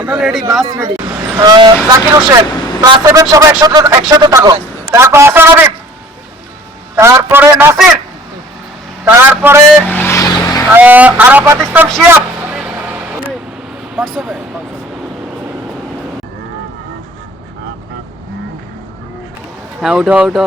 আমরা রেডি, বাস ready. Zakir Hossain class 7 সবাই একসাথে থাকো। তারপর হাসান হাবিব, তারপরে নাসির, তারপরে আরাফাত ইসলাম শিয়াব। হ্যাঁ উঠো উঠো।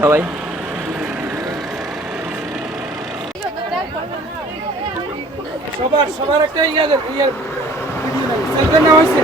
সবাই সবার একটা সেলফি নেওয়া হয়েছে।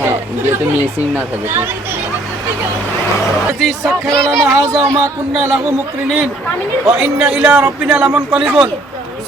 হ্যাঁ যেহেতু মিসিং না থাকে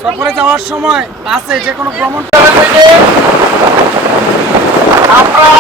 সফরে যাওয়ার সময় বাসে যে কোনো ভ্রমণ আমরা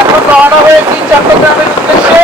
এখন রওনা হয়েছি চট্টগ্রামের উদ্দেশ্যে।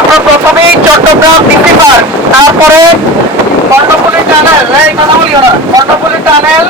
আমরা প্রথমেই চট্টগ্রাম ডিসি পার্ক, তারপরে কর্ণফুলী টানেল, এই কথা বলি ওরা, কর্ণফুলী টানেল,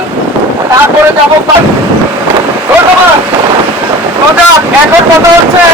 তারপরে যাবো ধন্যবাদ। এখন কথা হচ্ছে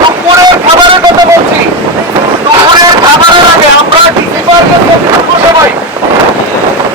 দুপুরের খাবারের কথা বলছি। দুপুরের খাবারের আগে আমরা ডিসি পার্কের কর্তৃপক্ষ সবাই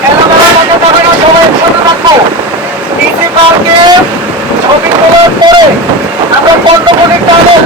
খেলাধুলা লাগে যাবে না, সবাই একসাথে থাকবো। ডিসি পার্কে ছবি তোলার পরে আমরা কর্ণফুলী টানেল,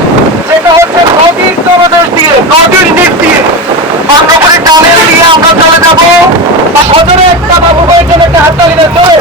সেটা হচ্ছে নদীর তলদেশ দিয়ে, নদীর নিচ দিয়ে কর্ণফুলী টানেল দিয়ে আমরা চলে যাবো সজরে একটা বাবু ভাই জন্য একটা হাততালি দেন চলে।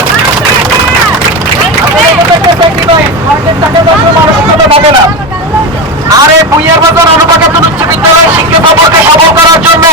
আর এই ভুইয়ার বাজার অনুপাকাতন উচ্চ বিদ্যালয়ের শিক্ষা সম্পর্কে সফল করার জন্য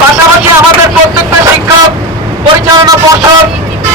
পাশাপাশি আমাদের প্রত্যেকটা শিক্ষক পরিচালনা পর্ষদ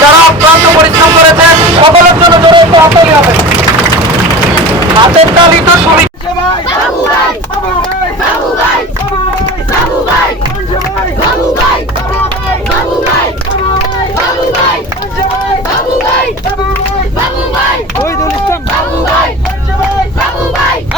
যারা অক্লান্ত পরিশ্রম করেছেন সকলের জন্য জোরে একটা হাততালি হবে। হাতের তালি তো শুনি।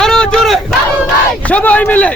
আরো জোরে সবাই মিলে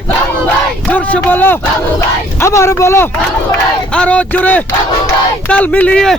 জোরসে বলো, আবার বলো, আরো জোরে তাল মিলিয়ে।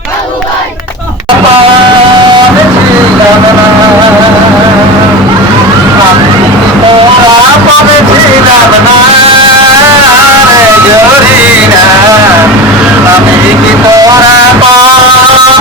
আমি কি তোরা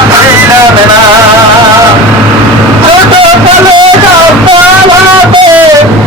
পাইলাম না ছোট কালে গাছপালাতে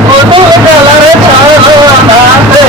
মধু জলের ছায়াতে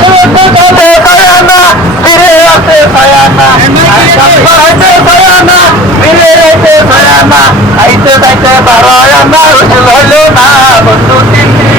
ছোট কালে ছায়ানা ফিরে আসে ছায়ানা আইতে ছায়ানা ফিরে আসে ছায়ানা আইতে যাইতে বারোয়ানা উঠল হইল না বন্ধু তিনটি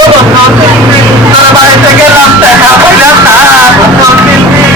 ও বন্ধু তিনটি তোর বাড়িতে গেলাম দেখা পাইলাম না বন্ধু তিনটি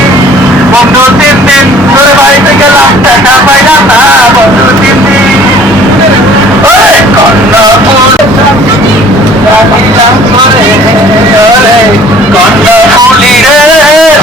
বন্ধু তিন দিন তোর বাড়িতে গেলাম দেখা পাইলাম না বন্ধু তিন দিন কর্ণফুল রাখিলাম করে কর্ণফুলি রে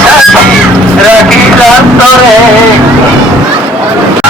সাথী রাখিলাম তোরে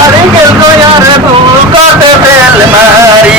আরে গেল আর বুকাতে ফেল মারি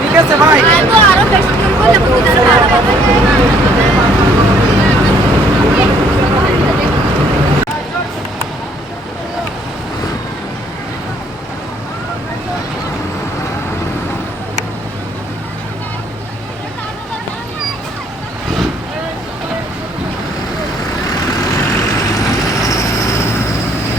ঠিক আছে ভাই।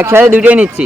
একসাথে দুইটাই নিচ্ছি।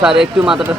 স্যার একটু মাথাটা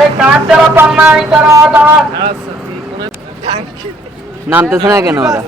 এই কাজ যারা পান নাই তারা দাঁড়ান। নামতেছে না কেন ওরা?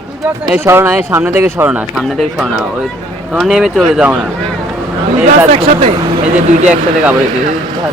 এই সরো না, এই সামনে থেকে সরো না, সামনে থেকে সরো না, ওই তোমরা নেমে চলে যাও না। এই গাছ একসাথে? এই যে দুইটি একসাথে কাপড় দিচ্ছে,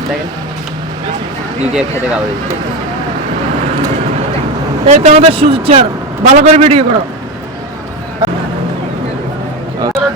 দেখেন দুইটি একসাথে কাপড় দিচ্ছে। এই তো আমাদের সুযোগ চার, ভালো করে ভিডিও করো।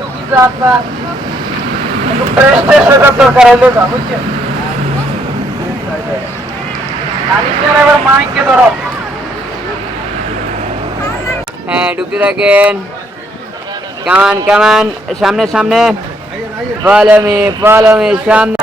ঢুকি যান না, একটু প্রেস্টের সাথে দরকার হইলে যা, বুঝছেন? আনিসের এবার মাইকে ধরো। হ্যাঁ ঢুকতে থাকেন, কামান কামান, সামনে সামনে, ফলো মি সামনে।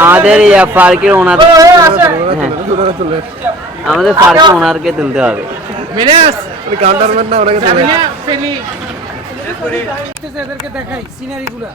আমাদের পার্কের ওনার, হ্যাঁ আমাদের পার্কের ওনারকে তুলতে হবে। এদেরকে দেখাই সিনারি গুলা।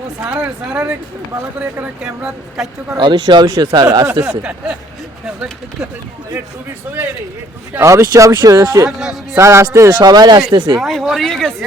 ও স্যারের স্যারের ভালো করে এখানে ক্যামেরা কাইতে করো। অবশ্যই অবশ্যই স্যার আসতেছে, অবশ্যই অবশ্যই অবশ্যই স্যার আসতেছে, সবাই আসতেছে আমি হরিয়ে গেছি।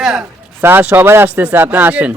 স্যার, সবাই আসতেছে, আপনি আসেন।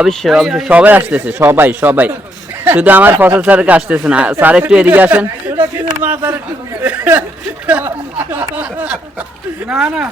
অবশ্যই অবশ্যই সবাই আসতেছে, সবাই সবাই, শুধু আমার ফসল স্যারকে আসতেছে না। স্যার একটু এদিকে আসেন। এটা কিন্তু মাথার টুপি। না না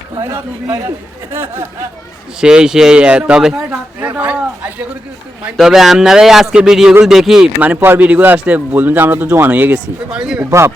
সেই সেই তবে তবে আপনারাই আজকের ভিডিওগুলো দেখি, মানে পর ভিডিওগুলো আসতে বলবেন যে আমরা তো জোয়ান হয়ে গেছি। ভাব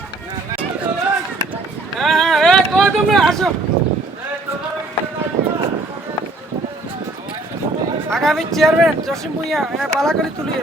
আগামী চেয়ারম্যান জসিম ভুঁইয়া পালা করে তুলিয়ে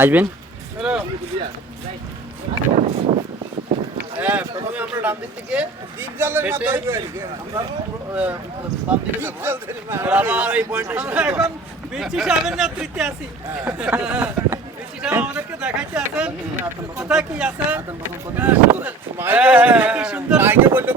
আসবেন। প্রথমে আমরা ডান দিক থেকে দ্বীপজলের মাথায় আবার এই পয়েন্টে এখন বিচি সাহেবের নেতৃত্বে আছি। বিচি সাহেব আমাদেরকে দেখাইতে আছেন কথা কি আছে। কি সুন্দর মাইকে বললে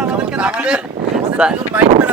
আমাদেরকে দেখাবেন।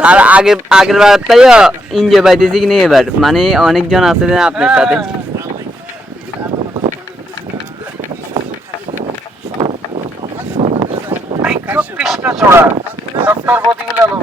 আর আগের বার তাই এনজয় পাইতেছি কিনা এবার, মানে অনেকজন আছে না আপনার সাথে। কৃষ্ণচূড়া ডক্টর বদিউল আলম।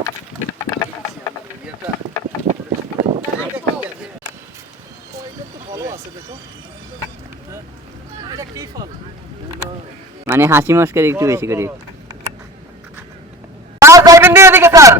এটা কি ফল? মানে হাসি মস্কারি একটু বেশি করি। আর যাইবেন দিয়ে এদিকে স্যার,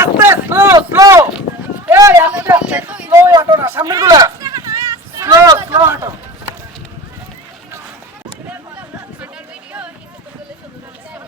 আস্তে স্লো স্লো, এই আস্তে আস্তে স্লো হাঁটো না, সামনে গুলা স্লো স্লো হাঁটো।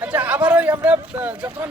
আচ্ছা আবার ওই আমরা যখন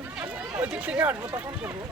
ওই দিক থেকে আসবো তখন করবো।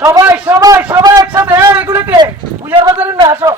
সবাই সবাই সবাই একসাথে, এগুলোকে বুঝার বাজারের না, আসো।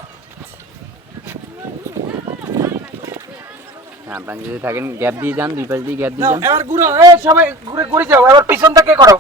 আপনার যদি থাকেন গ্যাপ দিয়ে যান, দুই পাশ দিয়ে গ্যাপ দিয়ে যান। এবার ঘুরো, এই সবাই ঘুরে ঘুরে যাও, এবার পিছন থেকে করো।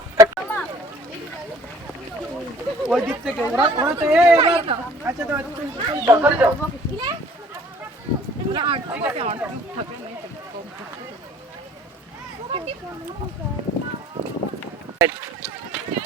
ওই দিক থেকে ওরা ওরা তো এবার আচ্ছা তো চলে যাও।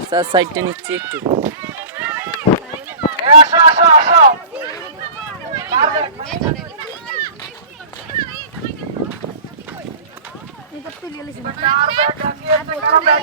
স্যার সাইডটা নিচ্ছি একটু। এই আসো আসো আসো।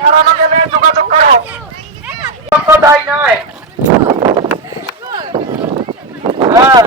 হারানো গেলে যোগাযোগ করো, তো দায় নয়। হ্যাঁ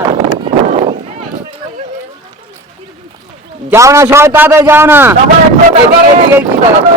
যাও না সবাই, তাড়াতাড়ি যাও না। সবাই একসাথে এদিকে এদিকে কি দেখাচ্ছ?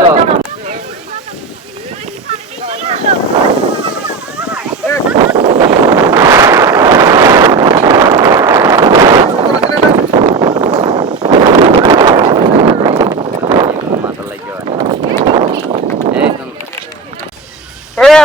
মাথা লাগিয়ে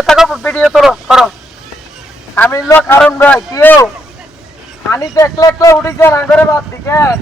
একদম ভিডিও তোলো করো। আমি লোক কারণ ভাই কেউ আনি তো একলা একলা উঠেছে রাঙ্গরে বাদ দিকেন।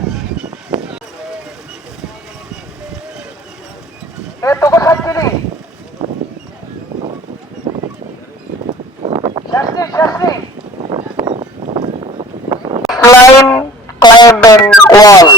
এ তোকে খাচ্ছিলি শাস্তি শাস্তি লাইন ক্লাইম্বিং ওয়াল।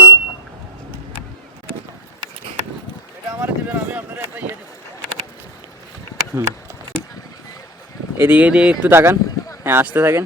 এদিকে এদিকে একটু তাকান, হ্যাঁ আসতে থাকেন,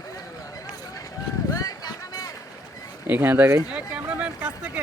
এখানে তাকাই। ক্যামেরাম্যান কাছ থেকে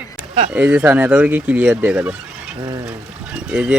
এই যে সামনে এত করে কি ক্লিয়ার দেখা যায়। এই যে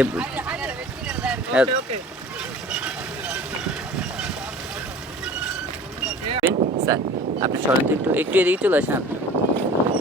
স্যার আপনি সরেন তো একটু একটু এদিকে চলে আসেন আপনি।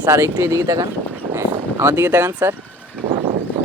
স্যার একটু এদিকে তাকান, হ্যাঁ আমার দিকে তাকান স্যার,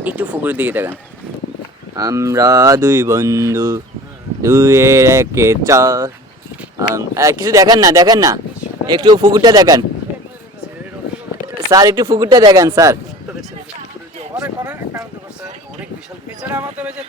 একটু পুকুরের দিকে তাকান। আমরা দুই বন্ধু দুইয়ের একে চার। কিছু দেখান না, দেখান না, একটু পুকুরটা দেখান স্যার, একটু পুকুরটা দেখান স্যার। এছাড়া আমাদের ওই যে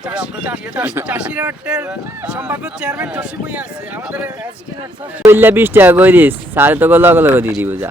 চাষিরা সম্ভাব্য চেয়ারম্যান জসিম ভুঁইয়া আছে আমাদের বললে 20 টাকা করে দিস, স্যার তো লগে লগে দিয়ে দিব যা।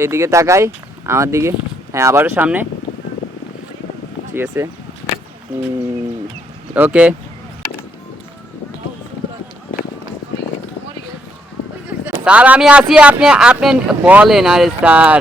এইদিকে তাকাই আমার দিকে, হ্যাঁ আবারও সামনে, ঠিক আছে ওকে। স্যার আমি আসি, আপনি আপনি বলেন। আরে স্যার,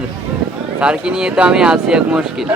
স্যারকে নিয়ে তো আমি আসি এক মুশকিল।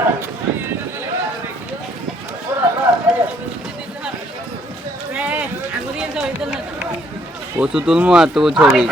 প্রচুর তুলমু আর তো ছবি।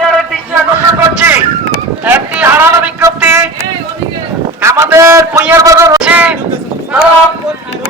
একটি হারানো বিজ্ঞপ্তি আমাদের পুইয়ার বাজার হচ্ছে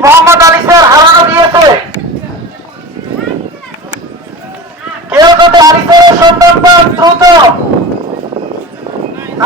মোহাম্মদ আলী স্যার হারানো দিয়েছে। কেউ যদি আলী স্যারের সন্ধান পান দ্রুত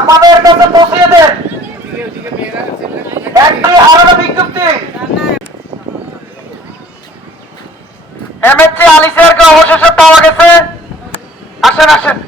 আমাদের কাছে পৌঁছিয়ে দেন। একটি হারানো বিজ্ঞপ্তি এমএসসি আলী স্যারকে অবশেষে পাওয়া গেছে। আসেন আসেন।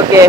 ওকে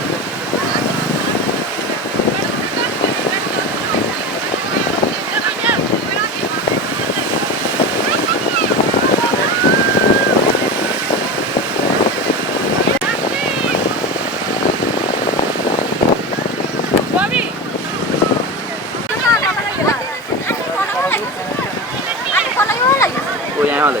কই আয় ভালো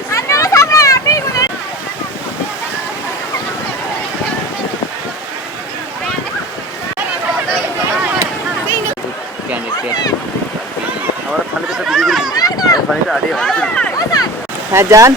হ্যাঁ যান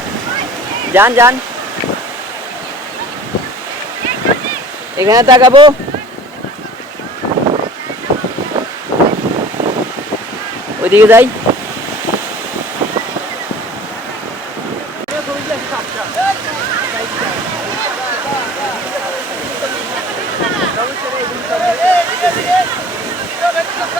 যান যান, এখানে তাকাবো। ওইদিকে যাই।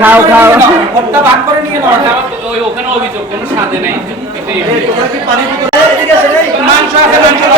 খাও খাও ভর্তা ভাগ করে নিয়ে নাও ওখানে অভিযোগ কোনো স্বাদে নাই এটাই মাংস আছে মাংস তো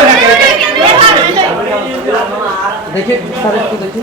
দেখি স্যার একটু দেখি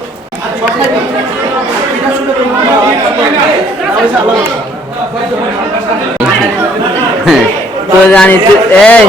তো জানি এই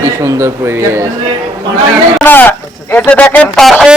কি সুন্দর পরিবেশ এতে দেখেন পাশে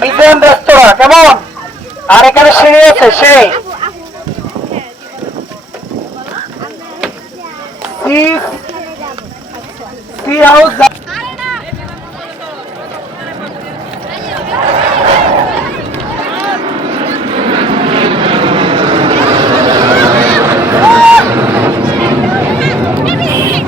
মিজান রেস্তোরাঁ কেমন আর এখানে সিঁড়ি আছে সিঁড়ি সি হাউস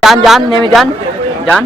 যান যান নেমে যান যান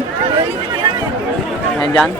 হ্যাঁ যান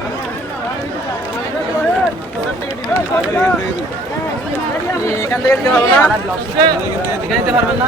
এখান থেকে দিতে পারবেন না এখানে দিতে পারবেন না